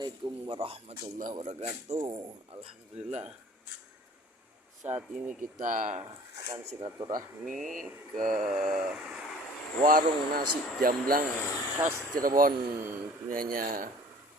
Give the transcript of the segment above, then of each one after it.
Assalamualaikum warahmatullahi wabarakatuh. Alhamdulillah, saat ini kita akan silaturahmi ke warung nasi jamblang khas Cirebon punyanya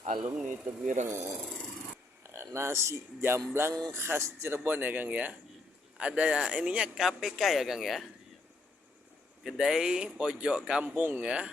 alumni Tebireng. Nasi jamblang khas Cirebon ya Kang ya. Ada ininya KPK ya Kang ya. Kedai pojok kampung ya.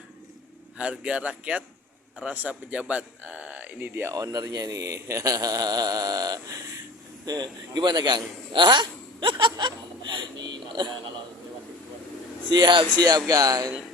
Harga rakyat, rasa pejabat. Nah, ini dia ownernya nih. Gimana Kang? Hah? Siap Kang.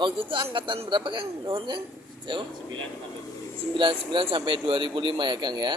Waktu itu angkatan berapa Kang? Tahun Kang? 99 sampai 2005 ya Kang ya.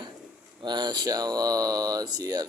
Masya Allah, siap.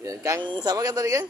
Ya, Kang siapa kan tadi Kang?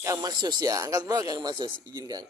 Kang Maksus ya. Angkat berapa Kang Maksus? Izin Kang.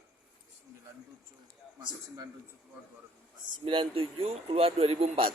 97, masuk 97 keluar 2004. 97 keluar 2004.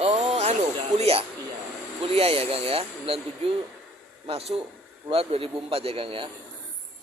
Oh, kuliah. Kuliah ya Kang ya. 97 masuk keluar 2004 ya Kang ya.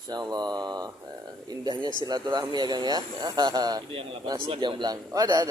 Insyaallah. Indahnya silaturahmi ya Kang ya. Nasi jamblang. Oh, ada.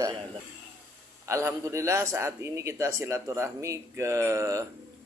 Alhamdulillah saat ini kita silaturahmi ke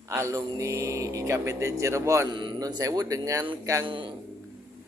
alumni IKPT Cirebon Nun Sewu dengan Kang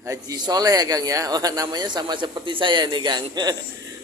Haji Soleh ya Kang ya. Oh, namanya sama seperti saya nih Kang.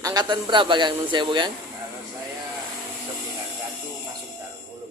Angkatan berapa Kang Nun Sewu Kang? Kalau saya 91 masuk Darul Ulum.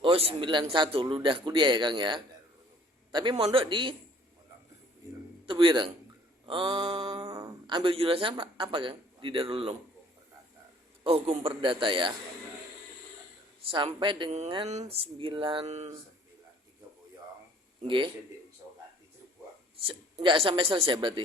Oh 91 lu udah kuliah ya Kang ya. Tapi mondok di Tebireng. Oh, ambil jurusan apa Kang di Darul Ulum? Oh, hukum perdata ya. Sampai dengan 93 Boyong. Nggih. Enggak sampai selesai berarti.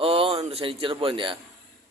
Oh, untuk saya di Cirebon ya.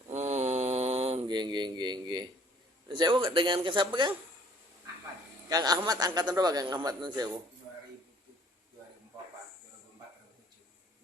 Oh, nggih. Saya dengan ke siapa Kang? Ahmad. Kang Ahmad angkatan berapa Kang Ahmad nun sewu?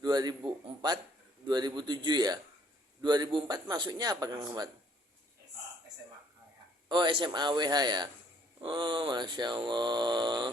2004 2007 ya. 2004 masuknya apa Kang Ahmad? SMA. Oh, SMA WH ya. Oh, Masya Allah.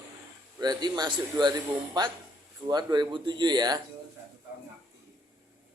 Berarti masuk 2004 keluar 2007 ya. 1 tahun ngabdi.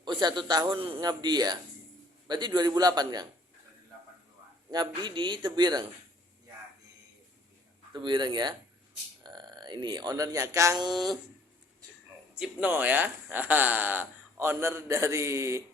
Oh, 1 tahun ngabdi ya. Berarti 2008 Kang. 2008 keluar. Ngabdi di Tebireng. Ya di Tebireng ya. Ini ownernya Kang Cipno ya. Owner dari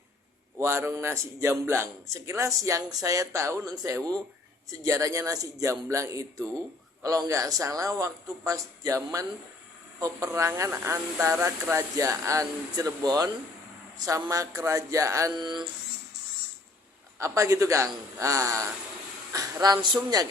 warung nasi jamblang. Sekilas yang saya tahu nun sewu sejarahnya nasi jamblang itu kalau nggak salah waktu pas zaman peperangan antara kerajaan Cirebon sama kerajaan apa gitu Kang. Ransumnya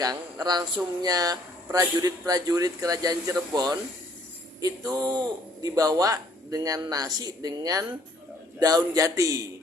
prajurit kerajaan Cirebon itu dibawa dengan nasi dengan daun jati.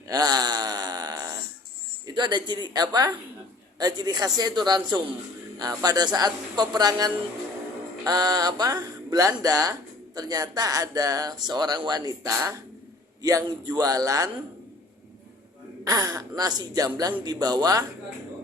Itu ada ciri khasnya itu ransum. Pada saat peperangan Belanda ternyata ada seorang wanita yang jualan nasi jamblang di bawah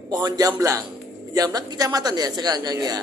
pohon jamblang. Jamblang kecamatan ya sekarang Kang ya.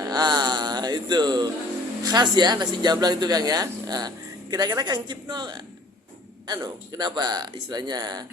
Itu khas ya nasi jamblang itu Kang ya. Kira-kira Kang Cipno kenapa istilahnya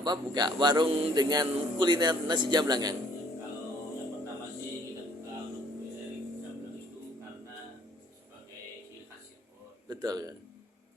buka warung dengan kuliner nasi jamblang Kang? Kalau yang pertama sih kita buka untuk kuliner jamblang itu karena sebagai ciri khas Cirebon. Betul kan?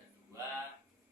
Kedua,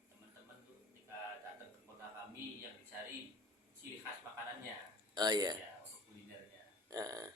teman-teman tuh ketika datang ke kota kami yang dicari ciri khas makanannya. Oh iya. Ya, untuk kulinernya. Nah,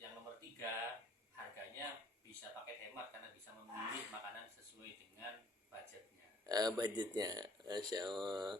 yang nomor 3, harganya bisa pakai hemat karena bisa memilih makanan sesuai dengan budgetnya. Budgetnya, Masya Allah.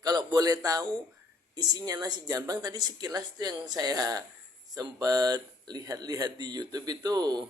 Kalau boleh tahu isinya nasi jamblang tadi sekilas tuh yang saya sempat lihat di YouTube itu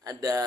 ada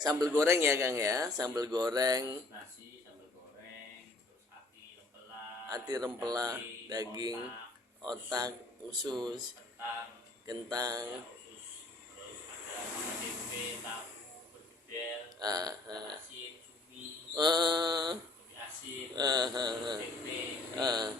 sambal goreng ya Kang ya, sambal goreng, Nasi, sambal goreng, terus ati rempela, daging, otak, usus, kentang. tempe, tahu, bergedel, asin, cumi, cumi asin, tempe, dan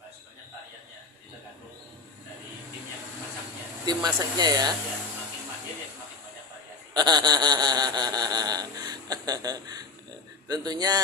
masih banyak variannya. Jadi tergantung dari tim yang masaknya. Tim masaknya ya. Ya, semakin mahir ya semakin banyak variasi. Tentunya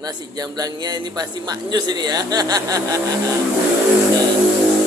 nasi jamblangnya ini pasti maknyus ini ya.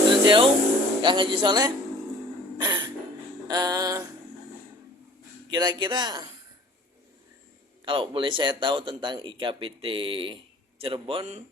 Terus jauh Kang Haji Soleh, kira-kira kalau boleh saya tahu tentang IKPT Cirebon,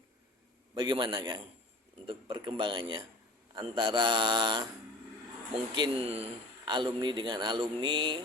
bagaimana Kang untuk perkembangannya antara mungkin alumni dengan alumni,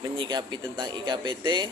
menyikapi tentang IKPT,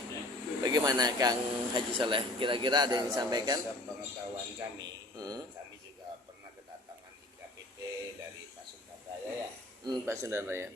bagaimana Kang Haji Soleh? Kira-kira ada yang disampaikan? Sepengetahuan kami, kami juga pernah kedatangan IKPT dari Pasundan Raya ya. Pak Sundaraya.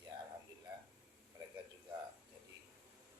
Ya alhamdulillah mereka juga jadi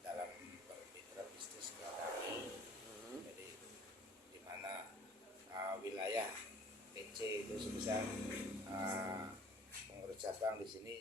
dalam bermitra bisnis dengan kami. Jadi di mana wilayah PC itu sebesar pengurus cabang di sini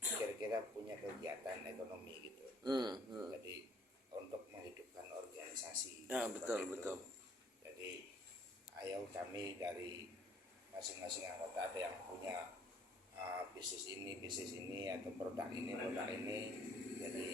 kira-kira punya kegiatan ekonomi gitu. Jadi untuk menghidupkan organisasi. Ya, betul, itu. betul. Jadi ayo kami dari masing-masing anggota ada yang punya bisnis ini atau produk ini. Jadi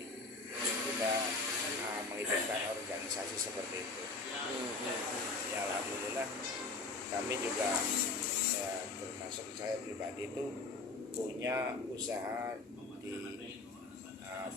kita menghidupkan organisasi seperti itu. Ya alhamdulillah kami juga ya, termasuk saya pribadi itu punya usaha di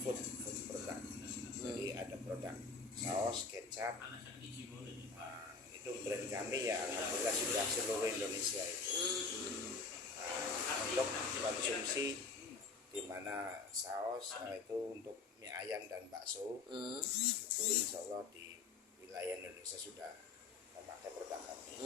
food produk. Jadi ada produk saus, kecap, itu brand kami ya alhamdulillah sudah seluruh Indonesia itu. Untuk konsumsi di mana saus itu untuk mie ayam dan bakso itu insya Allah di wilayah Indonesia sudah memakai produk kami.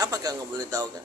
Apa Kang, nggak boleh tahu kan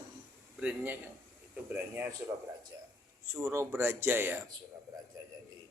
brandnya Kang? Itu brandnya Surabraja. Surabraja ya. Surabraja jadi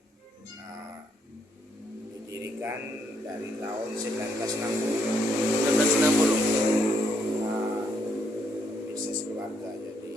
didirikan dari tahun 1960. 1960. Bisnis keluarga jadi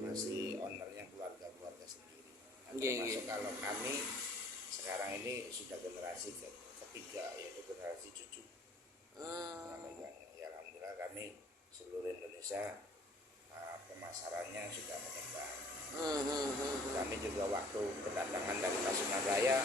masih ownernya keluarga sendiri. Termasuk kalau kami sekarang ini sudah generasi ketiga yaitu generasi cucu. Ya alhamdulillah kami seluruh Indonesia pemasarannya sudah berkembang. Kami juga waktu kedatangan dari Pasundan Raya,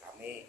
kami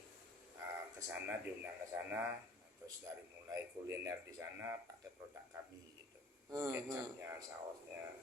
ke sana diundang ke sana, terus dari mulai kuliner di sana pakai produk kami gitu, kecapnya, sausnya,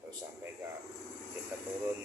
terus sampai ke kita turun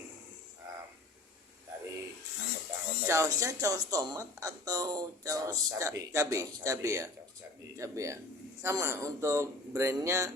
dari anggota-anggota. Sausnya saus tomat atau saus cabe ya? Cabe ya. Sama untuk brandnya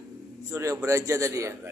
Surabraja tadi ya. Nah,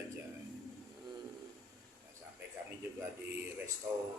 sampai kami juga di resto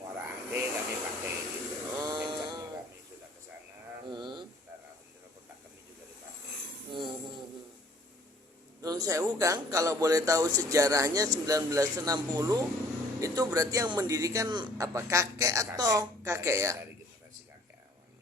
Muara Angke kami pakai gitu. Kecapnya kami sudah ke sana. Dan alhamdulillah produk kami juga dipakai. Nun sewu Kang, kalau boleh tahu sejarahnya 1960 itu berarti yang mendirikan apa, kakek atau kakek ya? Dari generasi kakek awalnya.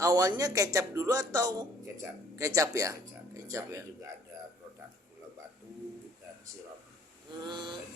Awalnya kecap dulu atau Kecap. kecap ya? Kecap Kecap ya. juga ada produk gula batu dan sirup.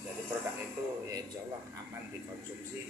Jadi produk itu ya insya Allah aman dikonsumsi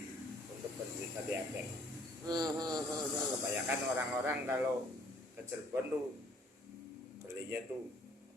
untuk penderita diabetes. Nah, kebanyakan orang-orang kalau ke Cirebon tuh belinya tuh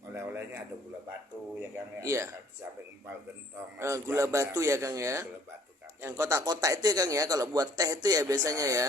oleh-olehnya ada gula batu ya Kang ya. Iya. Di samping empal gentong. Gula batu ya Kang ya. Gula batu Kang. Yang kotak-kotak itu ya Kang ya, kalau buat teh itu ya biasanya ya.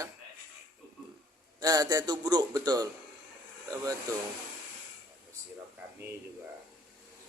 Nah, teh tubruk betul. Teh batu. Sirup kami juga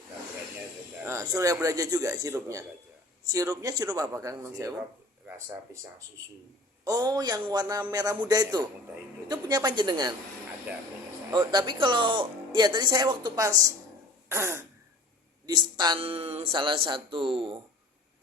sudah brandnya sudah. Surabraja juga sirupnya. Surabraja. Sirupnya sirup apa Kang Nun sewu? Sirup rasa pisang susu. Oh, yang warna merah muda itu. Merah muda itu. Itu punya panjenengan. Ada punya saya. Oh, tapi kalau ya tadi saya waktu pas di stand salah satu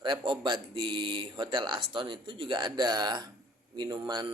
rep obat di Hotel Aston itu juga ada minuman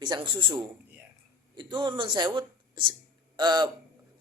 pisang susu. Iya. Itu Nun sewu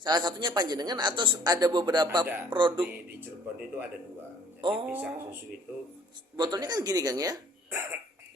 salah satunya panjenengan atau ada beberapa Ada. produk? Di Cirebon itu ada dua. Jadi Oh. pisang susu itu Botolnya kan gini Kang ya.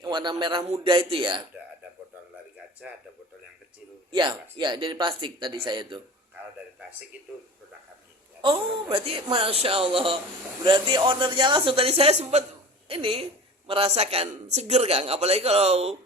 Yang warna merah muda itu ya. ada botol dari kaca, ada botol yang kecil. Ya, Plastik. ya dari plastik tadi saya tuh. Kalau dari plastik itu produk kami. Ya, Oh, berarti Masya Allah. Berarti ownernya langsung tadi saya sempat ini merasakan seger Kang. Apalagi kalau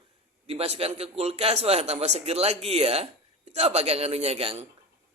dimasukkan ke kulkas, wah tambah seger lagi ya. Itu apa Kang anunya Kang?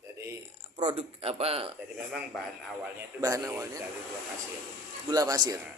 Jadi Produk apa? memang bahan awalnya itu Bahan awalnya? dari gula pasir. Gula pasir. Nah,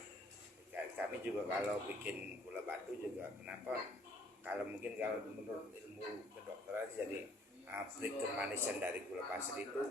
kami juga kalau bikin gula batu juga kenapa kalau mungkin kalau menurut ilmu kedokteran jadi break kemanisan dari gula pasir itu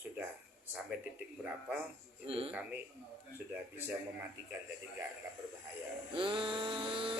sudah sampai titik berapa itu kami sudah bisa mematikan, jadi nggak berbahaya,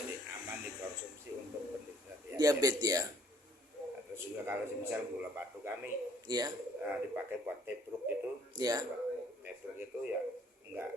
jadi aman dikonsumsi untuk penderita Diabetes ya. Nah, terus juga kalau misal gula batu kami Iya. dipakai buat tebruk itu, Iya. tebruk itu ya nggak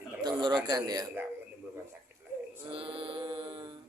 di Tenggorokan tuh ya. nggak menimbulkan sakit lah, insya Allah.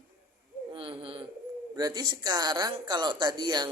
Berarti sekarang kalau tadi yang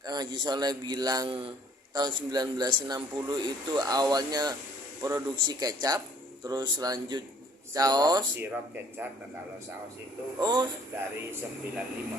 Kang Haji Soleh bilang tahun 1960 itu awalnya produksi kecap, terus lanjut saus. Sirup kecap, dan kalau saus itu Oh. dari 95.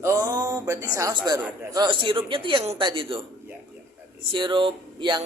Oh, berarti saus baru. Kalau sirupnya tuh yang tadi tuh. Ya, yang tadi Sirup yang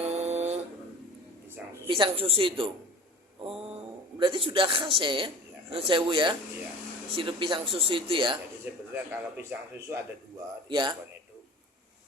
pisang pisang susu itu. Oh, berarti sudah khas ya? Menurut Sewu ya. Iya. Sirup pisang susu itu ya. Jadi sebenarnya kalau pisang susu ada dua di Ya. depan itu,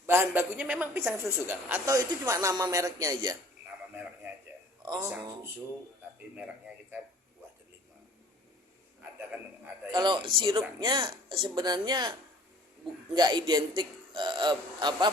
Bahan bakunya memang pisang susu kan? Atau itu cuma nama mereknya aja? nama mereknya aja pisang Oh. susu, tapi mereknya kita buah delima. Ada kan, ada Kalau yang sirupnya sebenarnya nggak identik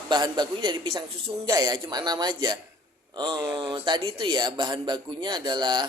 bahan bakunya dari pisang susu enggak ya, cuma nama aja. Oh, tadi itu ya bahan bakunya adalah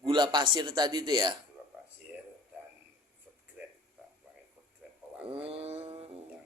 gula pasir tadi itu ya. gula pasir dan food grade, pakai food grade pewarna yang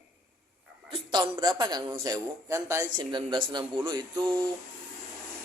aman. Terus tahun berapa Kang Sewu? Kan tadi 1960 itu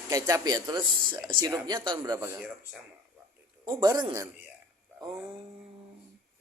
kecap ya, terus sirupnya tahun berapa Kang? Sirup sama waktu itu. Oh, barengan. Iya, Oh.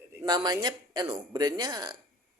jadi Namanya brandnya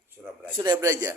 Surabaya. sudah belajar.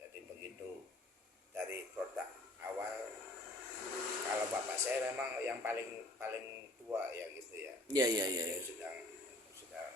Jadi begitu dari produk awal, kalau bapak saya memang yang paling tua ya gitu ya. Iya, iya, iya. Dia sudah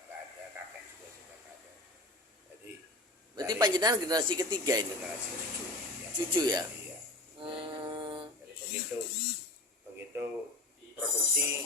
nggak ada, kakek juga sudah nggak ada. Jadi Berarti dari panjenengan generasi ketiga ini. generasi cucu. Cucu ya. Iya. Hmm. Jadi begitu produksi,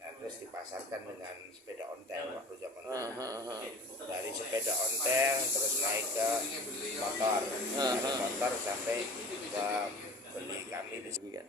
nah, terus dipasarkan dengan sepeda ontel waktu zaman dulu. Dari sepeda ontel terus naik ke motor, dari motor sampai ke beli kami di sini.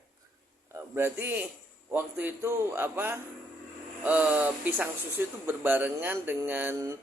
Berarti waktu itu pisang susu itu berbarengan dengan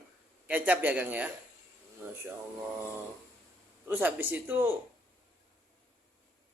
kecap ya Kang ya? Masya Allah. Terus habis itu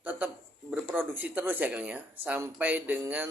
tetap berproduksi terus ya Kang ya? Sampai dengan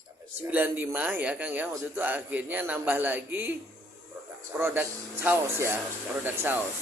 Sampai sekarang 95 ya Kang ya? Waktu itu akhirnya nambah lagi produk produk saus ya? Produk saus.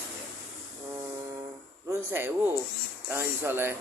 Terus Sewu Kang Haji Soleh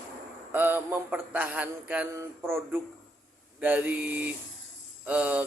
mempertahankan produk dari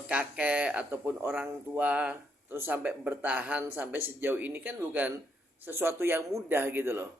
kakek ataupun orang tua terus sampai bertahan sampai sejauh ini kan bukan sesuatu yang mudah gitu loh,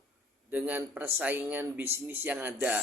dengan persaingan bisnis yang ada.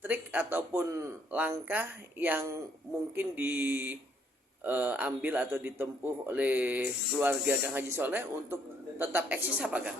Trik ataupun langkah yang mungkin diambil atau ditempuh oleh keluarga Kang Haji Soleh untuk tetap eksis apa Kang?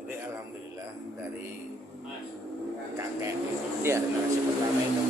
Jadi alhamdulillah dari kakek Iya. generasi pertama itu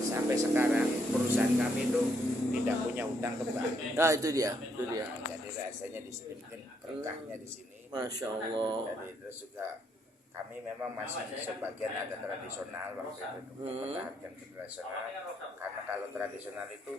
sampai sekarang perusahaan kami itu tidak punya hutang ke bank. Nah itu dia. Nah, jadi rasanya di sini mungkin berkahnya di sini. Masya Allah. Jadi terus juga kami memang masih sebagian ada tradisional waktu itu untuk mempertahankan tradisional, karena kalau tradisional itu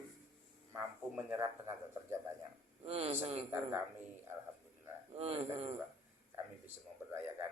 mampu menyerap tenaga kerja banyak di sekitar kami, alhamdulillah. Mereka juga kami bisa memberdayakan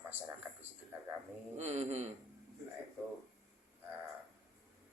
masyarakat di sekitar kami. Nah itu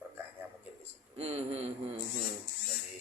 berkahnya mungkin di situ. Jadi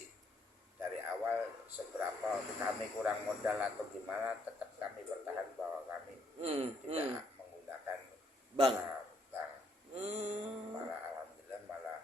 dari awal seberapa kami kurang modal atau gimana, tetap kami bertahan bahwa kami tidak menggunakan Bank. bank. Malah alhamdulillah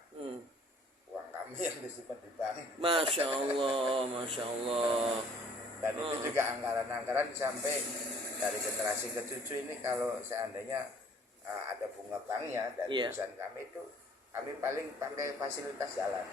uang kami yang disimpan di bank. Masya Allah, Masya Allah. Dan itu juga anggaran-anggaran sampai dari generasi ke cucu ini, kalau seandainya ada bunga banknya dari perusahaan kami itu, kami paling pakai fasilitas jalan,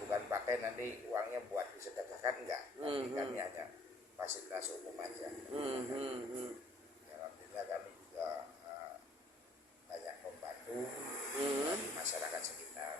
bukan pakai nanti uangnya buat disedekahkan, enggak, tapi kami hanya fasilitas umum aja. Alhamdulillah kami juga banyak membantu dari masyarakat sekitar.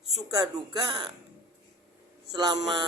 Suka duka selama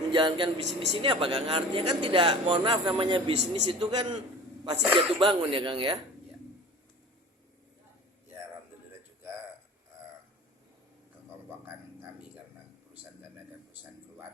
menjalankan bisnis ini apa Kang? Artinya kan tidak, mohon maaf, namanya bisnis itu kan pasti jatuh bangun ya Kang ya? Ya alhamdulillah juga kekompakan kami, karena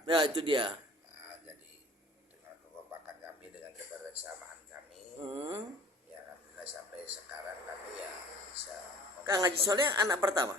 Nah itu dia. Nah, jadi dengan kekompakan kami, dengan kebersamaan kami, ya alhamdulillah sampai sekarang kami ya bisa. Kang Haji Soleh anak pertama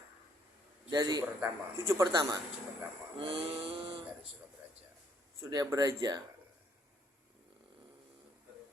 dari cucu pertama cucu pertama. dari Surabraja. Sudah beraja.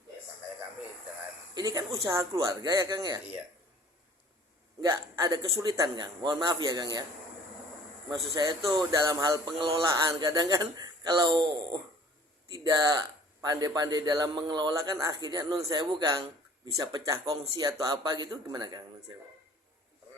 Ya, makanya kami dengan Ini kan usaha keluarga ya Kang ya. iya Nggak ada kesulitan Kang. Mohon maaf ya Kang ya. Maksud saya itu dalam hal pengelolaan, kadang kan kalau tidak pandai-pandai dalam mengelola kan akhirnya nun sewu Kang bisa pecah kongsi atau apa gitu, gimana Kang nun sewu?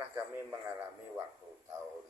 pernah kami mengalami waktu tahun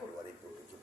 2017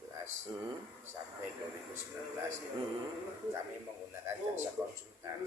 sampai 2019 itu kami menggunakan jasa konsultan.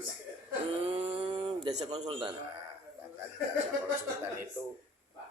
Jasa konsultan. Nah, bahkan jasa konsultan itu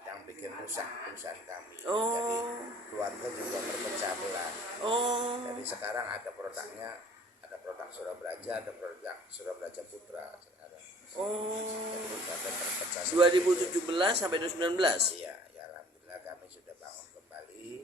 yang bikin rusak perusahaan kami. Oh. Jadi keluarga juga berpecah belah. Oh. Jadi sekarang ada produknya, ada produk Surabraja, ada produk Surabraja Putra sekarang. Oh. Jadi keluarga terpecah. 2017 sampai 2019. Iya, ya alhamdulillah kami sudah bangun kembali.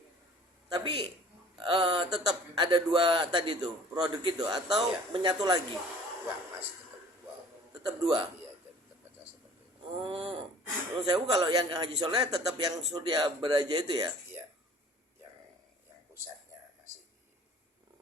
Tapi tetap ada dua tadi tuh produk itu atau Iya. menyatu lagi? Enggak, masih tetap dua. Tetap dua. Iya, jadi terpecah seperti itu. Oh, menurut saya kalau yang Kang Haji Soleh tetap yang Surya Beraja itu ya. Iya, yang pusatnya masih di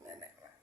nenek lah.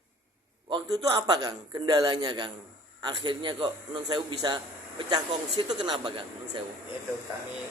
Waktu itu apa Kang kendalanya Kang? Akhirnya kok non sewu bisa pecah kongsi itu kenapa Kang non sewu? Itu kami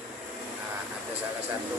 ada salah satu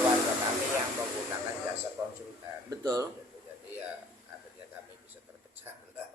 keluarga kami yang menggunakan jasa konsultan. Betul. Gitu. Jadi ya akhirnya kami bisa terpecah belah.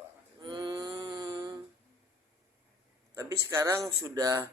Tapi sekarang sudah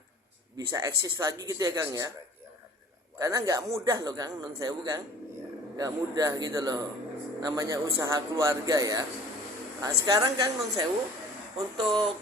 bisa eksis lagi gitu ya Kang ya. Karena nggak mudah loh Kang non sewu Kang. Nggak mudah gitu loh. Namanya usaha keluarga ya. Nah, sekarang Kang non sewu untuk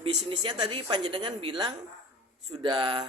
bisnisnya tadi panjenengan bilang sudah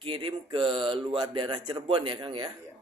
dikirim ke luar daerah Cirebon ya Kang ya. Iya.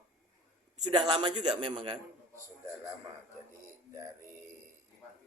Sudah lama juga memang Kang. Sudah lama, jadi dari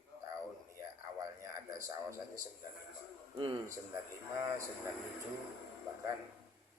tahun ya awalnya ada sawah saja 95, 95, 97, bahkan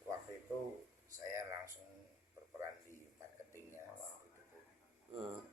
waktu itu saya langsung berperan di marketingnya waktu itu.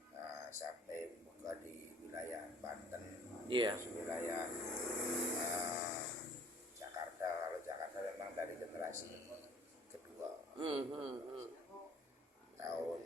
Nah, sampai buka di wilayah Banten, Iya. wilayah Jakarta. Kalau Jakarta memang dari generasi kedua, tahun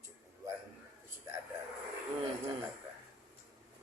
70-an itu sudah ada di Jakarta.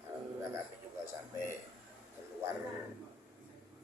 Alhamdulillah kami juga sampai keluar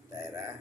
daerah,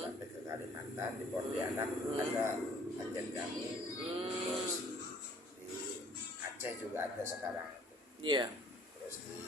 sampai ke Kalimantan, di Pontianak ada agen kami, terus di Aceh juga ada sekarang, Iya. terus di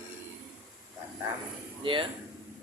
Batam, Iya.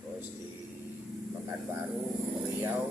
terus di Pekanbaru, Riau,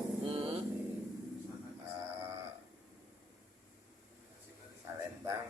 Palembang,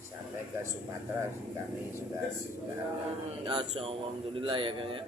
sampai ke Sumatera kami sudah ada. Alhamdulillah ya Kang ya.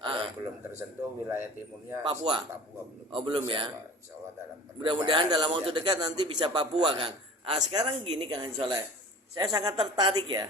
Yang belum tersentuh wilayah timurnya Papua. belum. Oh belum ya. Insya Allah dalam Mudah-mudahan dalam waktu ya. dekat nanti bisa Papua Kang. Sekarang gini Kang Haji Soleh, saya sangat tertarik ya.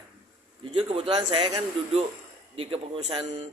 Jujur kebetulan saya kan duduk di kepengurusan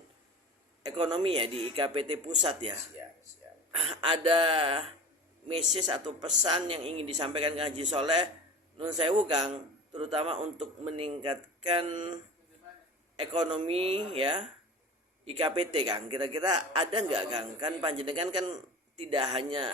ekonomi ya di IKPT Pusat ya. Siap. Ada message atau pesan yang ingin disampaikan Kang Haji Soleh nun sewu Kang, terutama untuk meningkatkan ekonomi ya IKPT Kang. Kira-kira ada nggak Kang? Kan panjenengan kan tidak hanya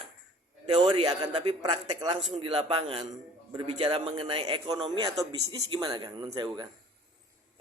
teori akan tapi praktek langsung di lapangan berbicara mengenai ekonomi atau bisnis gimana Kang nun sewu Kang?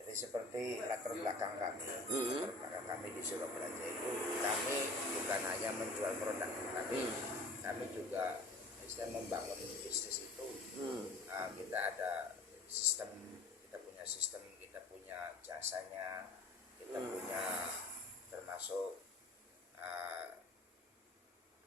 Jadi seperti latar belakang kami, latar belakang kami di Surabraja itu kami bukan hanya menjual produk, tapi kami juga membangun bisnis itu. Kita ada sistem, kita punya jasanya, kita punya termasuk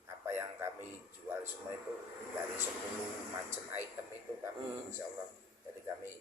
apa yang kami jual semua itu dari 10 macam item itu kami insya Allah, jadi kami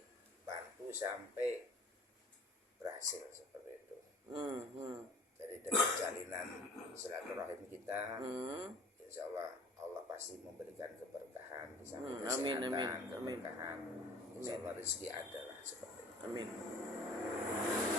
bantu sampai berhasil seperti itu. Jadi dengan jalinan silaturahim kita, insya Allah pasti memberikan keberkahan di samping kesehatan, keberkahan, insya Allah rezeki ada lah seperti itu. Amin.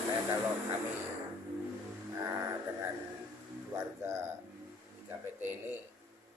Makanya kalau kami dengan keluarga IKPT ini,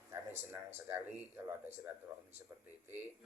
kami kami senang sekali kalau ada silaturahmi seperti itu.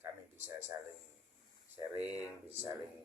Kami bisa saling sharing, bisa saling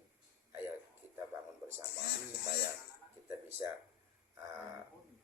ayo kita bangun bersama supaya kita bisa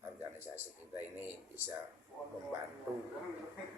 organisasi kita ini bisa membantu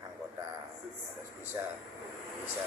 anggota, terus bisa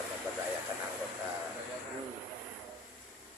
memberdayakan anggota.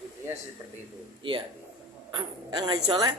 Intinya seperti itu. Iya. Kang Haji Soleh,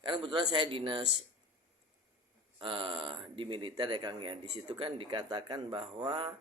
kan kebetulan saya dinas di militer ya Kang ya. Di situ kan dikatakan bahwa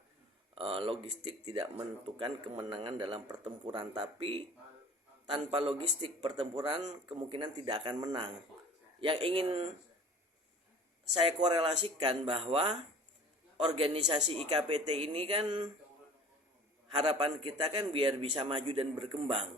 logistik tidak menentukan kemenangan dalam pertempuran, tapi tanpa logistik pertempuran kemungkinan tidak akan menang. Yang ingin saya korelasikan bahwa organisasi IKPT ini kan harapan kita kan biar bisa maju dan berkembang.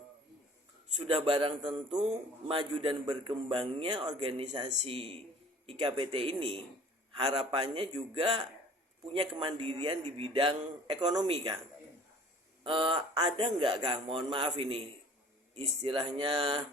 Sudah barang tentu maju dan berkembangnya organisasi IKPT ini harapannya juga punya kemandirian di bidang ekonomi Kang. Ada nggak Kang, mohon maaf ini istilahnya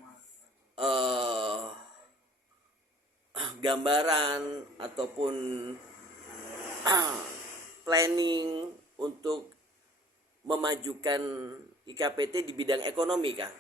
gambaran ataupun planning untuk memajukan IKPT di bidang ekonomi Kang?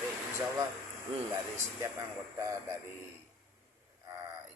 Jadi insya Allah dari setiap anggota dari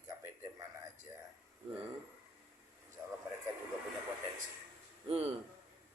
IKPT mana aja, insya Allah mereka juga punya potensi.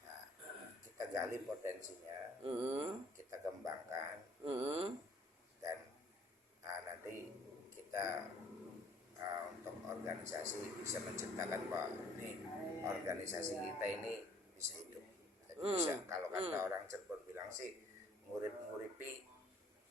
Nah, kita gali potensinya, kita kembangkan, dan nanti kita untuk organisasi bisa menciptakan bahwa ini organisasi kita ini bisa hidup. Jadi bisa, kalau kata orang Cirebon bilang sih, ngurip-nguripi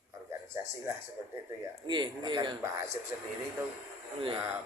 organisasi lah seperti itu ya. Bahkan Pak Hasyim sendiri itu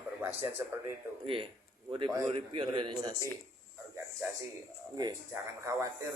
berwasiat seperti itu. Ngurip-nguripi organisasi. Jangan khawatir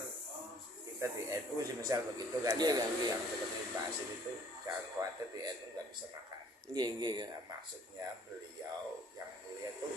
kita di NU misal begitu kan, yang seperti Pak Hasyim itu jangan khawatir di NU nggak bisa makan. Nah, maksudnya beliau yang mulia tuh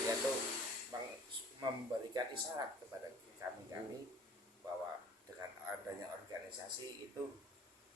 dia tuh memberikan isyarat kepada kami bahwa dengan adanya organisasi itu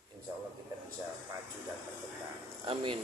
insya Allah kita bisa maju dan berkembang. Amin.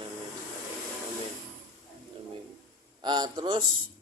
Terus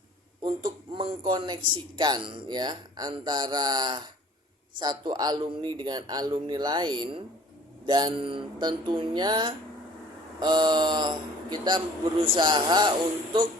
untuk mengkoneksikan ya antara satu alumni dengan alumni lain, dan tentunya kita berusaha untuk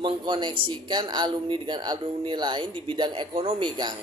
mengkoneksikan alumni dengan alumni lain di bidang ekonomi Kang.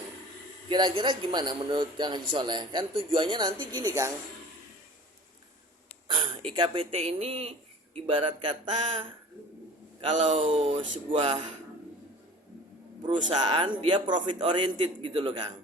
Kira-kira gimana menurut Kang Haji Soleh? Kan tujuannya nanti gini Kang, IKPT ini ibarat kata kalau sebuah perusahaan dia profit oriented gitu loh Kang.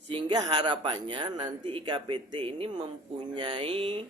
Sehingga harapannya nanti IKPT ini mempunyai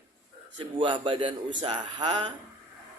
sebuah badan usaha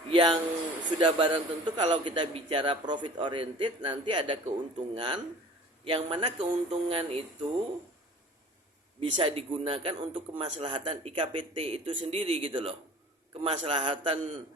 yang sudah barang tentu kalau kita bicara profit oriented nanti ada keuntungan, yang mana keuntungan itu bisa digunakan untuk kemaslahatan IKPT itu sendiri gitu loh. Kemaslahatan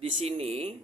di sini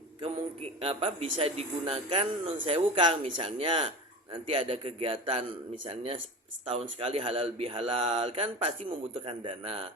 bisa digunakan non sewu Kang, misalnya nanti ada kegiatan misalnya setahun sekali halal bihalal kan pasti membutuhkan dana.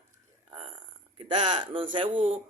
Kita non sewu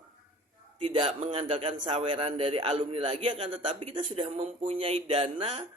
tidak mengandalkan saweran dari alumni lagi, akan tetapi kita sudah mempunyai dana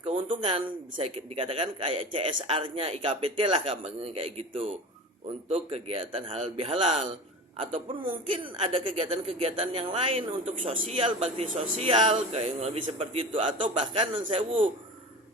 keuntungan, bisa dikatakan kayak CSR-nya IKPT lah gampangnya kayak gitu, untuk kegiatan halal bihalal, ataupun mungkin ada kegiatan-kegiatan yang lain untuk sosial, bakti sosial kayak yang lebih seperti itu, atau bahkan non sewu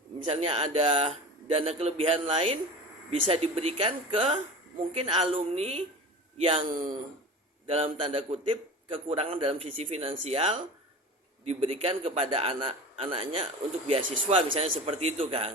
misalnya ada dana kelebihan lain bisa diberikan ke mungkin alumni yang dalam tanda kutip kekurangan dalam sisi finansial, diberikan kepada anak-anaknya untuk beasiswa misalnya seperti itu Kang.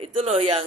Itu loh yang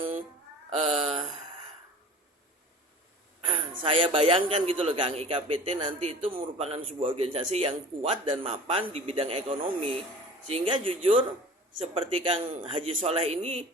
saya bayangkan gitu loh Kang, IKPT nanti itu merupakan sebuah organisasi yang kuat dan mapan di bidang ekonomi, sehingga jujur seperti Kang Haji Soleh ini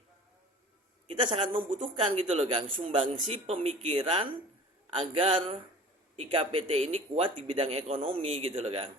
kita sangat membutuhkan gitu loh Kang, sumbangsi pemikiran agar IKPT ini kuat di bidang ekonomi gitu loh Kang.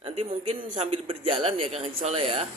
Nanti mungkin sambil berjalan ya Kang Haji Soleh ya,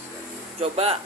coba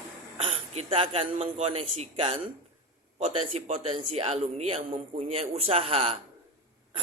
kita akan mengkoneksikan potensi-potensi alumni yang mempunyai usaha.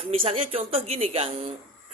Misalnya contoh gini Kang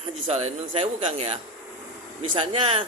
Haji Soleh, nun sewu Kang ya, misalnya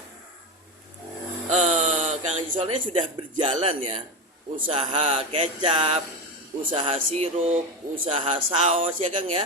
Kang Haji Soleh sudah berjalan ya, usaha kecap, usaha sirup, usaha saus ya Kang ya.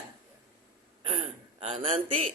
Nah, nanti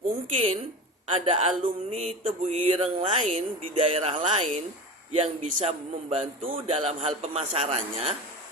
mungkin ada alumni Tebu Ireng lain di daerah lain yang bisa membantu dalam hal pemasarannya,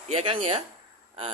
ya Kang ya.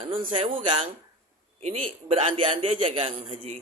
Nun sewu Kang, ini berandi-andi aja Kang Haji.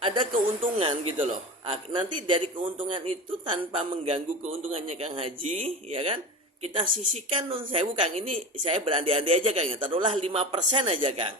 Ada keuntungan gitu loh. Nanti dari keuntungan itu tanpa mengganggu keuntungannya Kang Haji, ya kan? Kita sisihkan nun sewu Kang, ini saya berandi-andi aja Kang ya. Taruhlah 5% aja Kang.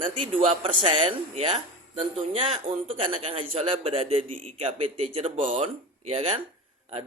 Nanti 2% ya. Tentunya untuk karena Kang Haji Soleh berada di IKPT Cirebon, ya kan? 2%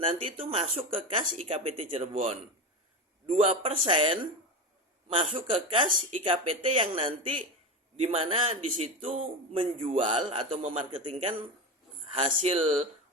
nanti itu masuk ke kas IKPT Cirebon. 2% masuk ke kas IKPT yang nanti di mana di situ menjual atau memarketingkan hasil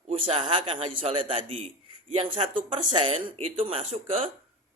usaha Kang Haji Soleh tadi. Yang 1% itu masuk ke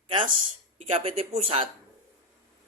kas IKPT pusat.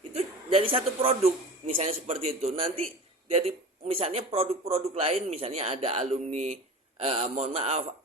Itu dari satu produk, misalnya seperti itu. Nanti dari misalnya produk-produk lain, misalnya ada alumni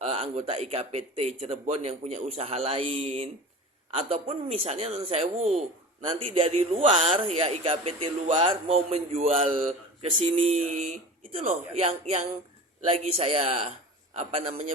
anggota IKPT Cirebon yang punya usaha lain, ataupun misalnya non sewu nanti dari luar ya, IKPT luar mau menjual ke sini, itu loh yang lagi saya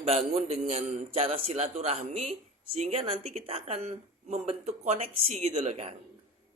bangun dengan cara silaturahmi, sehingga nanti kita akan membentuk koneksi gitu loh Kang.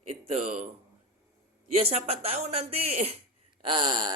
Itu ya, siapa tahu nanti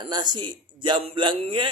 nasi jamblangnya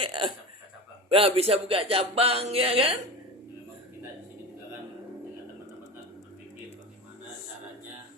bisa buka cabang ya kan. Memang kita di sini juga kan dengan teman-teman kan berpikir bagaimana caranya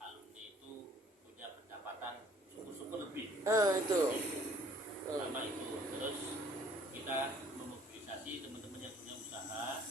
alumni itu punya pendapatan syukur-syukur lebih. Itu Pertama itu, terus kita memobilisasi teman-teman yang punya usaha,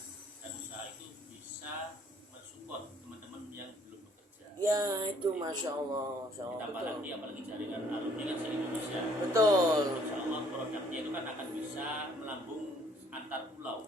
dan usaha itu bisa mensupport teman-teman yang belum bekerja. ya, itu masya Allah Ditambah betul. lagi apalagi jaringan alumni kan se-Indonesia. Betul, Insya Allah produknya itu kan akan bisa melambung antar pulau.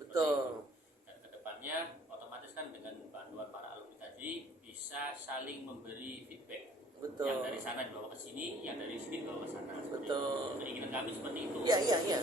betul, Dan kedepannya otomatis kan dengan bantuan para alumni tadi bisa saling memberi feedback. betul. Yang dari sana dibawa ke sini, yang dari sini dibawa ke sana. Seperti Betul. itu. Keinginan kami seperti itu. Iya.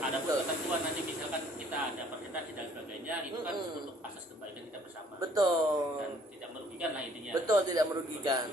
Ada pun Betul. ketentuan nanti misalkan kita ada presentasi dan sebagainya, itu kan Mm-mm. untuk asas kebaikan kita bersama. Betul. Dan tidak merugikan lah intinya. Betul, tidak merugikan.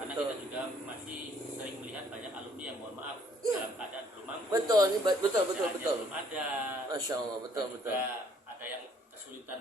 Karena Betul. kita juga masih sering melihat banyak alumni yang mohon maaf Iya. dalam keadaan belum mampu. Betul, ini betul. Pekerjaannya belum ada. Masya Allah, betul. Juga ada yang kesulitan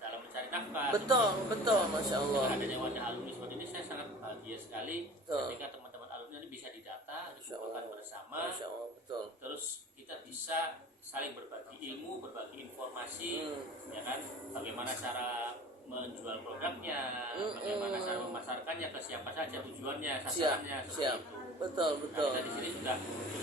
dalam mencari nafkah. Betul, Masya Allah. Dengan adanya wadah alumni seperti ini, saya sangat bahagia sekali Betul. ketika teman-teman alumni ini bisa didata, Masya dikumpulkan Allah. bersama, Masya Allah, betul. terus kita bisa saling berbagi ilmu, berbagi informasi, ya kan? Bagaimana cara menjual produknya, bagaimana cara memasarkannya, ke siapa saja tujuannya, sasarannya, seperti Siap. itu. Betul. Nah, kita di sini sudah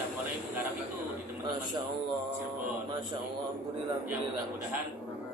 mulai menggarap itu di teman-teman Masya Allah, Cirebon. Masya Allah, alhamdulillah. Yang mudah-mudahan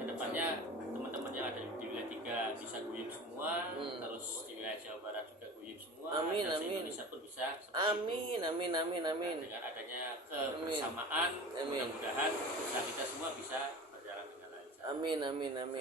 kedepannya teman-teman yang ada di wilayah 3 bisa guyup semua, terus di wilayah Jawa Barat juga guyup semua, Amin, dan amin. Indonesia pun bisa seperti Amin. itu. Dengan adanya kebersamaan, Amin. mudah-mudahan usaha kita semua bisa berjalan dengan lancar Amin.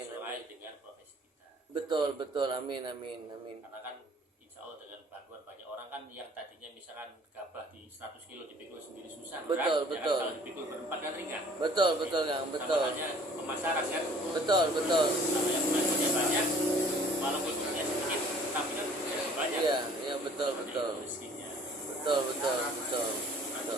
sesuai dengan profesi kita. Betul, amin. Karena kan insya Allah dengan bantuan banyak orang kan yang tadinya misalkan gabah di 100 kilo dipikul sendiri susah, Betul, berat, ya kan? betul. Kalau dipikul berempat kan ringan. Betul, Kang, betul. Tambahannya pemasaran kan, Betul. sama yang belanjanya banyak, walaupun punya sedikit, tapi kan lebih banyak. Iya, betul. Rezekinya. Betul.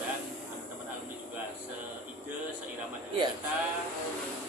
Dan teman-teman alumni juga seide, seirama dengan Iya. kita,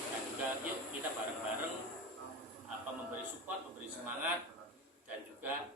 dan juga yuk kita bareng-bareng memberi support, memberi semangat, dan juga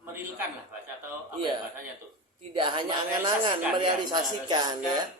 merilkan lah bahasa atau apa Iya. bahasanya tuh. Tidak hanya angan-angan, merealisasikan ya.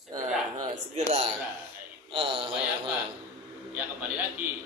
Segera. Supaya apa? Ya kembali lagi,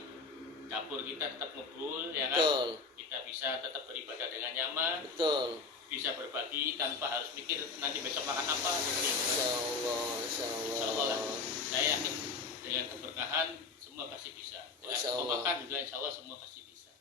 dapur kita tetap ngebul ya kan. Betul. Kita bisa tetap beribadah dengan nyaman. Betul. Bisa berbagi tanpa harus mikir nanti besok makan apa. Insya Allah. Lah. Saya yakin dengan keberkahan semua pasti bisa. Dengan Masya Allah. pemakan juga insya Allah semua pasti bisa.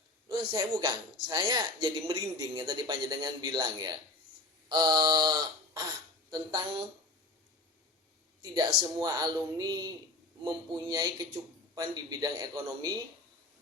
Saya jadi merinding ya tadi Panjenengan bilang ya. Tentang tidak semua alumni mempunyai kecukupan di bidang ekonomi,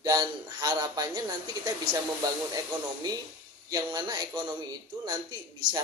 dan harapannya nanti kita bisa membangun ekonomi yang mana ekonomi itu nanti bisa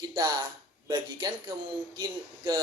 kita bagikan ke mungkin ke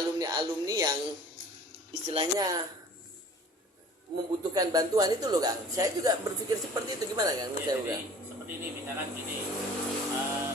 alumni-alumni yang istilahnya membutuhkan bantuan itu loh Kang. Saya juga berpikir seperti itu, gimana Kang? Ya, jadi seperti ini, misalkan gini,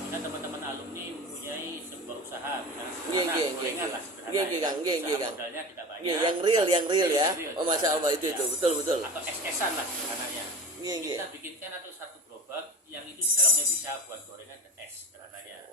kita teman-teman alumni mempunyai sebuah usaha, misalkan gorengan lah sederhana, usaha modalnya kita banyak, yang real ya. Oh Masya Allah, itu betul. atau es-esan lah sederhananya. Kita bikinkan atau satu gerobak yang itu di dalamnya bisa buat gorengan dan es sederhananya.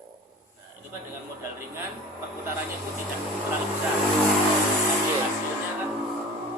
Nah itu kan dengan modal ringan, perputarannya pun tidak terlalu besar. Tapi hasilnya kan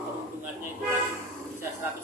keuntungannya itu kan bisa 100%.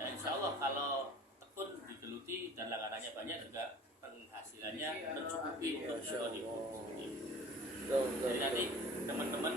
Nah insya Allah kalau tekun digeluti dan langganannya banyak juga penghasilannya mencukupi untuk jadi nanti teman-teman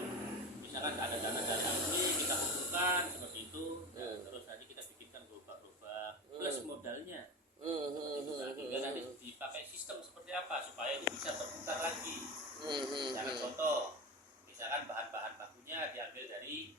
misalkan ada dana dari alumni kita kumpulkan seperti itu, terus nanti kita bikinkan gerobak-gerobak plus modalnya. Tinggal nanti dipakai sistem seperti apa supaya itu bisa berputar lagi. Misalkan contoh, misalkan bahan-bahan bakunya diambil dari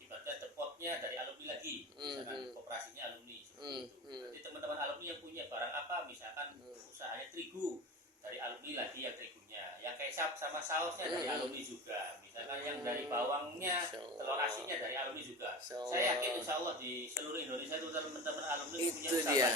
ibaratnya depotnya dari alumni lagi, misalkan koperasinya alumni seperti itu. Nanti teman-teman alumni yang punya barang apa, misalkan usahanya terigu dari alumni lagi yang terigunya, yang kecap sama sausnya dari alumni juga, misalkan yang dari bawangnya, telur asinnya dari alumni juga. Saya yakin insya Allah di seluruh Indonesia itu teman-teman alumni punya usaha.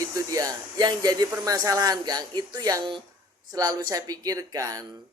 Itu dia yang jadi permasalahan Kang, itu yang selalu saya pikirkan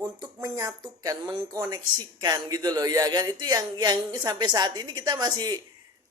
untuk menyatukan, mengkoneksikan gitu loh ya kan, itu yang sampai saat ini kita masih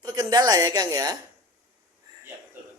terkendala ya Kang ya. Ya betul.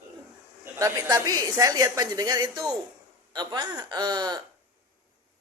Tapi saya lihat panjenengan itu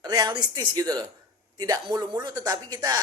realistis gitu loh, tidak mulu-mulu, tetapi kita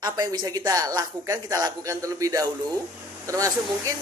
apa yang bisa kita lakukan terlebih dahulu, termasuk mungkin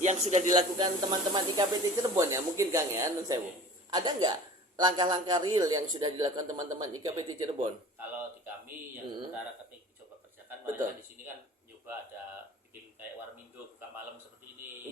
yang sudah dilakukan teman-teman IKPT Cirebon ya mungkin Kang ya, Nun Sewu. Ada nggak langkah-langkah real yang sudah dilakukan teman-teman IKPT Cirebon? Kalau di kami yang sementara kami coba kerjakan, mereka di sini kan nyoba ada bikin kayak warmindo buka malam seperti ini,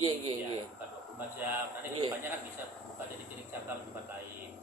buka 24 jam. Nanti kedepannya kan bisa buka jadi klinik cabang tempat lain.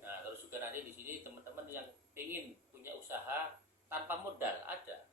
Nah terus juga nanti di sini teman-teman yang ingin punya usaha tanpa modal ada,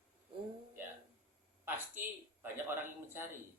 ya pasti banyak orang yang mencari.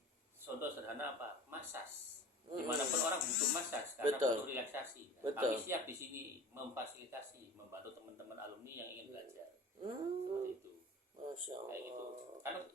Contoh sederhana apa? Masas. Dimanapun orang butuh masas karena butuh relaksasi. Kami siap di sini memfasilitasi, membantu teman-teman alumni yang ingin belajar. Seperti itu. Masya Allah. Kayak gitu.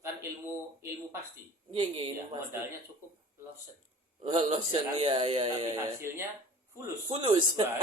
Kan ilmu pasti. Ya, modalnya cukup lotion. Lotion ya, Tapi hasilnya fulus. Wah,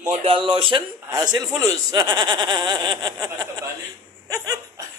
modal lotion, hasil fulus. Kembali.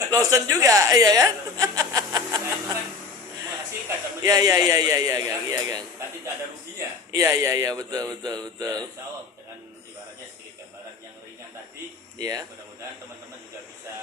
Lotion juga, iya kan? Nah itu kan menghasilkan. Iya Kang. Nanti tidak ada ruginya. Iya betul. Insya Allah dengan ibaratnya sedikit gambaran yang ringan tadi, mudah-mudahan teman-teman juga bisa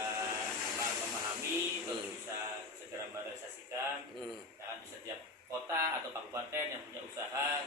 memahami, bisa segera merealisasikan. Dan di setiap kota atau kabupaten yang punya usaha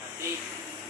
nanti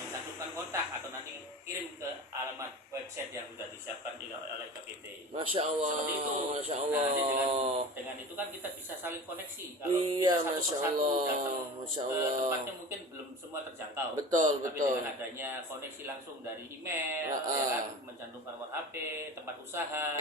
mencantumkan kontak atau nanti kirim ke alamat website yang sudah disiapkan oleh KPT. Masya Allah. Seperti itu. Masya Allah. Nah, dengan itu kan kita bisa saling koneksi. Kalau satu Masya persatu Allah. datang Masya ke Allah. tempatnya mungkin belum semua terjangkau. Betul. Tapi dengan adanya koneksi langsung dari email, ya kan, mencantumkan nomor HP, tempat usaha,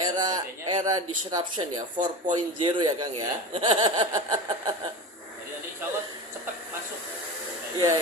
era disruption ya, 4.0 ya Kang ya. Jadi nanti insya Allah cepat masuk. Iya.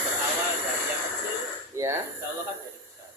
Berawal dari yang kecil, insya Allah kan jadi besar.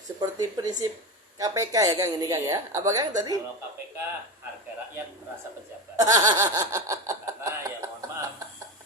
Seperti prinsip KPK ya Kang ini Kang ya. Apa Kang tadi? Kalau KPK harga rakyat rasa pejabat. Karena ya mohon maaf,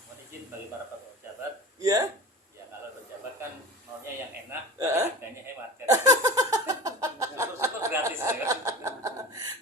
mohon izin bagi para pejabat. Ya kalau pejabat kan maunya yang enak, harganya hemat kan. Syukur gratis ya kan.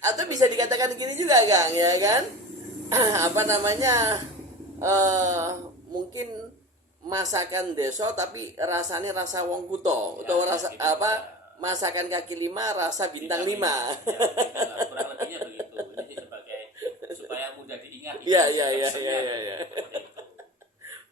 Atau bisa dikatakan gini juga Kang ya kan? Mungkin masakan deso tapi rasanya rasa wong kuto atau rasa masakan kaki lima rasa bintang 5. Kurang lebihnya begitu. Ini sebagai supaya mudah diingat. Iya.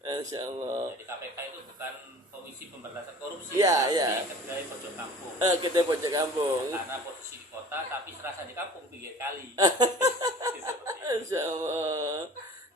Masya Allah. Jadi KPK itu bukan Komisi Pemberantasan Korupsi. Iya. Kedai pojok kampung. Kedai pojok kampung. Karena posisi di kota tapi serasa di kampung pinggir kali. Masya Allah.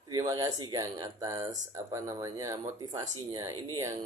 Terima kasih Kang atas motivasinya. Ini yang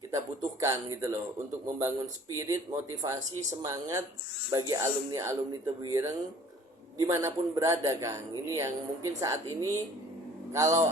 kita butuhkan gitu loh, untuk membangun spirit, motivasi, semangat bagi alumni-alumni Tebu Ireng dimanapun berada, Kang. Ini yang mungkin saat ini kalau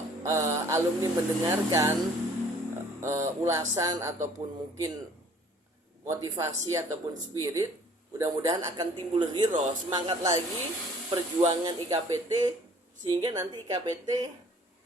alumni mendengarkan ulasan ataupun mungkin motivasi ataupun spirit, mudah-mudahan akan timbul hero, semangat lagi perjuangan IKPT, sehingga nanti IKPT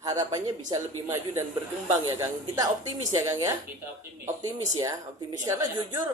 harapannya bisa lebih maju dan berkembang ya, Kang. Kita optimis ya, Kang ya. Kita optimis. Optimis ya, optimis Ya, karena banyak. jujur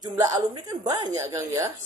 jumlah alumni kan banyak, Kang ya,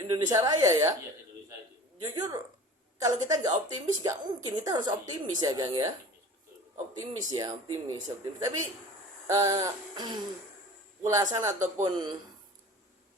Indonesia Raya ya. Iya, Indonesia itu. Jujur kalau kita nggak optimis nggak mungkin, kita harus optimis ya, Kang ya. Optimis ya, optimis. Tapi ulasan ataupun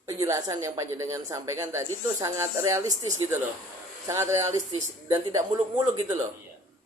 penjelasan yang panjenengan sampaikan tadi itu sangat realistis gitu loh, sangat realistis dan tidak muluk-muluk gitu loh,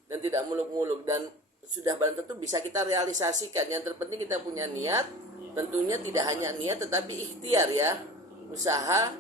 dan tidak muluk-muluk, dan sudah barang tentu bisa kita realisasikan. Yang terpenting kita punya niat, tentunya tidak hanya niat tetapi ikhtiar ya, usaha,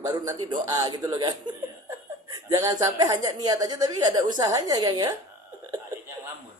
baru nanti doa gitu loh, kan. Jangan sampai hanya niat aja tapi nggak ada usahanya, Kang ya. Akhirnya ngelamun.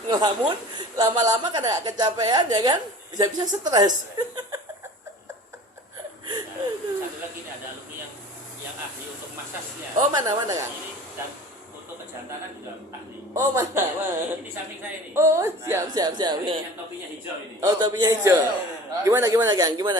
Ngelamun lama-lama karena kecapean ya kan, bisa-bisa stres. Nah, satu lagi nih, ada alumni yang ahli untuk masasnya. Oh, mana Kang? Ini dan untuk kejantanan juga ahli. Oh, mana. Ini samping saya nih. Oh, siap. Ini Ya. yang topinya hijau ini. Oh, topinya hijau. Gimana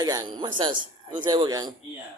Kang? Masas, lu saya Kang. Iya.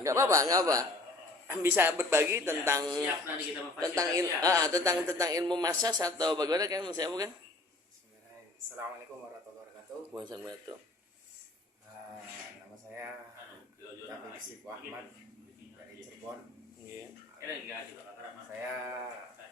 Nggak apa. Bisa berbagi tentang Siap, nanti kita memfasilitasi tentang ilmu masas atau bagaimana, Kang? Saya bukan. Assalamualaikum warahmatullahi wabarakatuh. Bukan batu. Nama saya David Sifu Ahmad dari Cirebon. Iya. Saya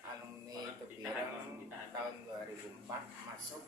alumni Tebu Ireng tahun 2004, masuk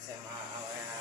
SMA Awaya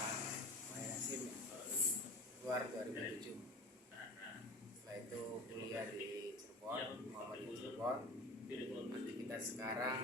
keluar 2007. Setelah itu kuliah di Cirebon, Muhammad di Cirebon. Aktivitas sekarang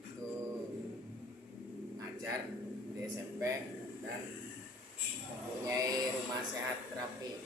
itu ngajar di SMP dan mempunyai rumah sehat terapi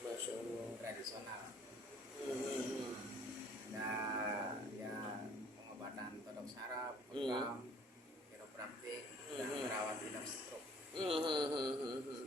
Masya Allah. tradisional. Ada ya pengobatan todok saraf, bekam, kiropraktik, dan merawat inap stroke.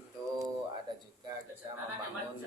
Itu ada juga kita membangun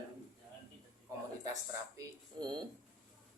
komunitas terapi.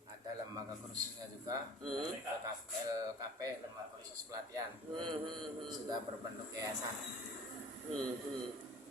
Ada lembaga kursusnya juga, LKP, lembaga kursus pelatihan, sudah berbentuk yayasan.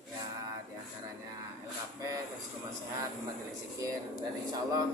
Ya diantaranya LKP, terus rumah sehat, majelis zikir, dan insya Allah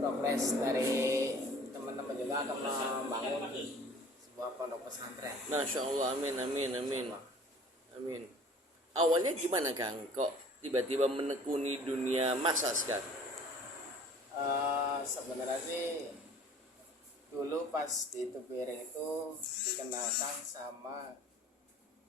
progres dari teman-teman juga akan membangun sebuah pondok pesantren. Masya Allah, amin. Awalnya gimana, Kang? Kok tiba-tiba menekuni dunia masas, Kang? Sebenarnya sih dulu pas di Tebu Ireng itu dikenalkan sama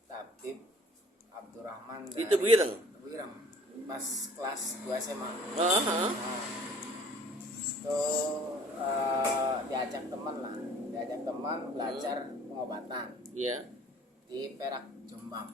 Tabib Abdurrahman Di Tebu Ireng? Tebu Ireng pas kelas 2 SMA. Itu diajak teman belajar pengobatan Iya. di Perak Jombang.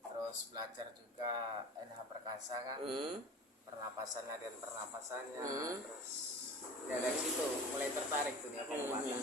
Terus belajar juga NH Perkasa kan, pernapasannya dan pernapasannya. Terus ya dari situ mulai tertarik dunia pengobatan.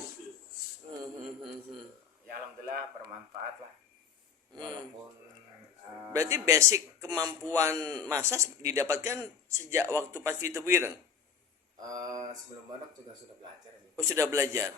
Ya alhamdulillah bermanfaat lah. Walaupun Berarti basic kemampuan masas didapatkan sejak waktu pas di Tebu Ireng? sebelum pondok juga sudah belajar ini. Oh, sudah belajar.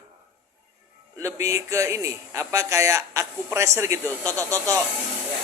Lebih ke ini, apa kayak akupressure gitu, totok-totok Ya,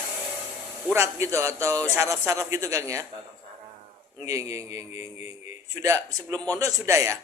urat gitu atau saraf-saraf gitu, Kang ya? totong saraf. Nggih. Sudah sebelum pondok sudah ya?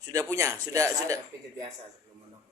Sudah punya, sudah. Pijat biasa sebelum pondok.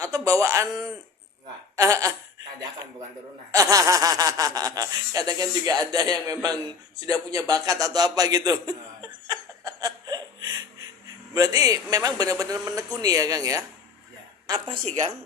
Atau bawaan Enggak. Tanjakan bukan turunan. kadang kan juga ada yang memang sudah punya bakat atau apa gitu. Berarti memang benar-benar menekuni ya, Kang ya? Ya. Apa sih, Kang?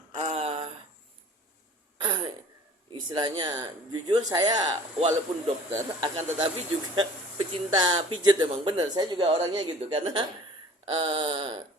Istilahnya, jujur saya walaupun dokter akan tetapi juga pecinta pijat, memang benar. Saya juga orangnya gitu karena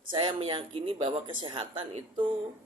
saya meyakini bahwa kesehatan itu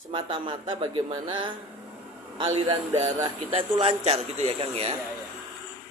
semata-mata bagaimana aliran darah kita itu lancar gitu ya, Kang ya. Ya.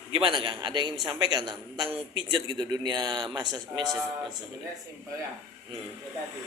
Gimana, Kang? Ada yang ingin disampaikan tentang pijat gitu, dunia masas? Sebenarnya simpel ya. Ya tadi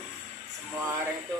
semua orang itu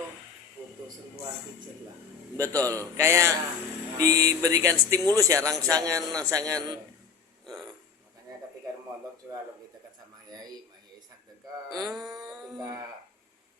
butuh sentuhan pijat lah. Betul, kayak diberikan stimulus ya, rangsangan. Makanya ketika mondok juga lebih dekat sama Yai sangat dekat. Hmm. Ketika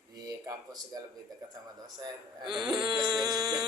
di kampus juga lebih dekat sama dosen. Ada di plus dan juga.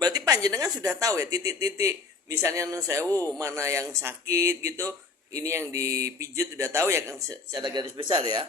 Berarti panjenengan sudah tahu ya titik-titik, misalnya nun sewu mana yang sakit gitu, ini yang dipijit udah tahu ya Kang, secara garis besar ya.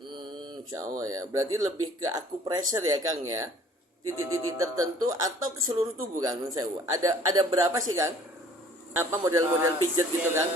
Insya Allah ya. Berarti lebih ke akupressure ya Kang ya. Titik-titik tertentu atau ke seluruh tubuh Kang nun sewu. Ada berapa sih Kang? Apa model-model pijat gitu Kang?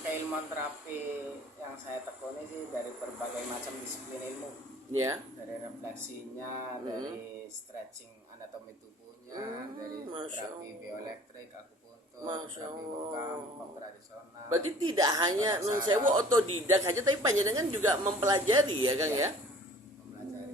Keilmuan terapi yang saya tekuni sih dari berbagai macam disiplin ilmu. Ya. Dari refleksinya, dari stretching anatomi tubuhnya, dari Masya terapi Allah. bioelektrik, akupuntur, Masya terapi Allah. bekam, pop tradisional. Berarti tidak hanya nun sewu otodidak aja, tapi panjenengan juga mempelajari ya Kang ya. Mempelajari.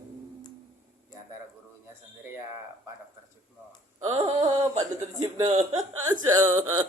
Di antara gurunya sendiri ya Pak Dr. Cipno. Oh, Pak Dr. Cipno. Masya Allah.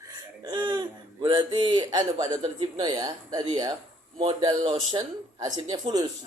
Sering-sering Berarti Pak Dr. Cipno ya tadi ya, modal lotion hasilnya fulus.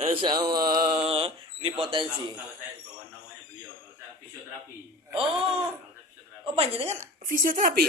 Masya Allah, ini potensi. Kalau saya di bawah namanya beliau, kalau saya fisioterapi. Oh, Kalau saya fisioterapi. oh panjenengan fisioterapi.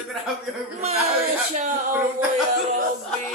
Masya Allah ya Robbi.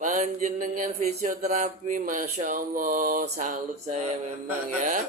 Panjenengan fisioterapi, Masya Allah, salut saya memang ya.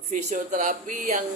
Fisioterapi yang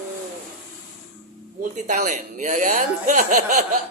multi talent ya kan.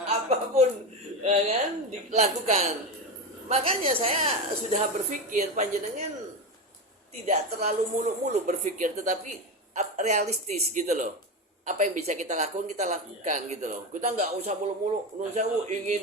Apapun ya kan dilakukan. Makanya saya sudah berpikir panjenengan tidak terlalu muluk-muluk berpikir, tetapi realistis gitu loh. Apa yang bisa kita lakukan gitu loh. Kita nggak usah muluk-muluk, nggak usah ingin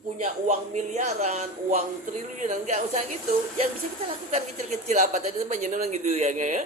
punya uang miliaran, uang triliunan, nggak usah gitu. Yang bisa kita lakukan kecil-kecil apa tadi panjenengan gitu ya nggak ya?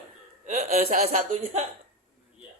Salah satunya Iya,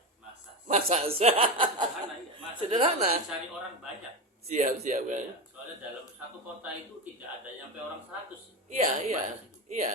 masak. sederhana, iya. Sederhana. Cari orang banyak. Siap kan. Ya, soalnya dalam satu kota itu tidak ada sampai orang 100. Iya.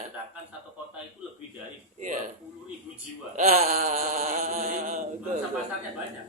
Sedangkan satu kota itu lebih dari Iya. 20.000 jiwa. Betul. Masa pasarnya banyak.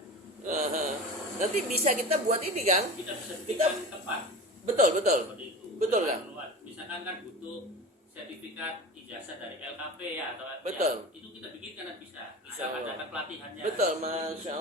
Nanti bisa kita buat ini Kang. Kita bisa bikin tempat Betul. seperti itu. Betul, Kang. Misalkan kan butuh sertifikat ijazah dari LKP ya atau Betul. ya, itu kita bikinkan dan bisa Insya Allah. adakan pelatihannya. Betul, Masya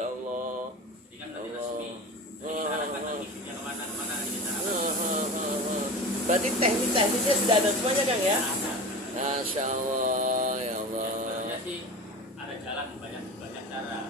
Allah. Jadi kan nanti resmi. Diarahkan lagi punya kemana-kemana kita. Berarti teknik-tekniknya sudah ada semuanya Kang ya? Masya Allah, ya Allah. Sebenarnya sih ada jalan banyak cara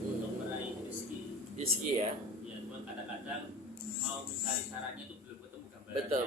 untuk meraih rezeki. Rizki ya? Ya, cuma kadang-kadang mau mencari caranya itu belum ketemu gambarannya. Betul.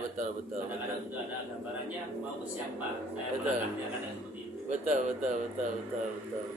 Kadang-kadang sudah ada gambarannya, mau ke siapa? Saya Betul. melangkahnya kadang seperti itu. Betul.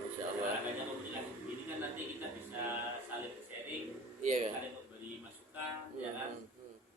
Masya Allah. Adanya komunikasi ini kan nanti kita bisa saling sharing, Iya Kang. saling memberi masukan, ya kan?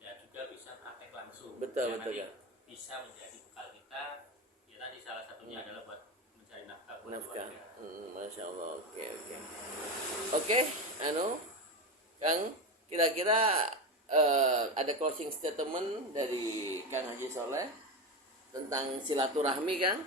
Ya juga bisa praktek langsung. Betul, Ya, nanti Kang. bisa menjadi bekal kita. Ya tadi salah satunya adalah buat mencari nafkah. buat Nafkah. keluarga. Masya Allah. Oke, Kang, kira-kira ada closing statement dari Kang Haji Soleh tentang silaturahmi Kang,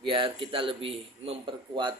biar kita lebih memperkuat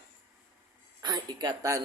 ikatan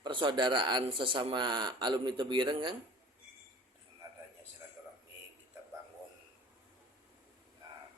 persaudaraan sesama alumni Tebuireng Kang. Dengan adanya silaturahmi kita bangun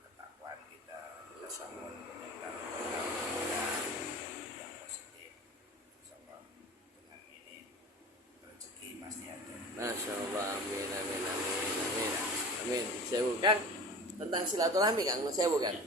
ketakwaan kita bangun mental kita yang positif, sama dengan ini rezeki pasti ada. Masya Allah, amin. Sewu Kang, tentang silaturahmi Kang, sewu Kang. Ya,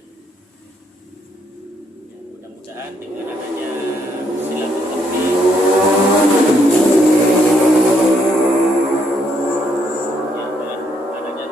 mudah-mudahan dengan adanya silaturahmi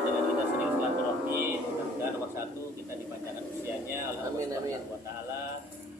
dengan kita sering silaturahmi, mudah-mudahan nomor satu kita dipanjangkan usianya oleh Allah Amin. Subhanahu wa taala.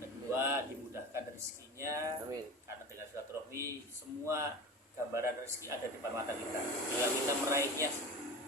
Kedua, dimudahkan rezekinya. Amin. Karena dengan silaturahmi semua gambaran rezeki ada di depan mata kita. Tinggal kita meraihnya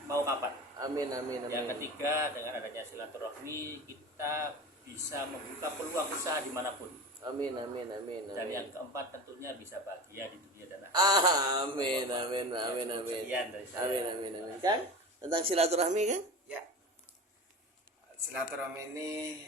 mau kapan. Amin. Yang ketiga, dengan adanya silaturahmi kita bisa membuka peluang usaha dimanapun. Amin. Dan yang keempat tentunya bisa bahagia di dunia dan akhirat. Amin. Sekian dari saya. Amin. Kang, tentang silaturahmi Kang? Ya, silaturahmi ini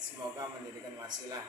semoga menjadikan wasilah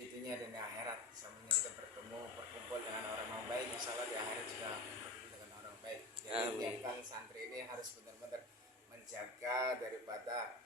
itunya dan di akhirat. Semuanya kita berkumpul dengan orang baik, insya Allah di akhirat juga berkumpul dengan orang baik. Jadi niatkan santri ini harus benar-benar menjaga daripada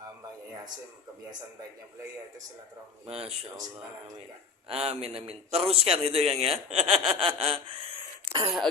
Mbak Yayasin, kebiasaan baiknya beliau yaitu silaturahmi. Masya Terus Allah, semangat amin. juga. Amin, amin. Teruskan itu Kang ya.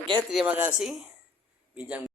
Oke, terima kasih. Bincang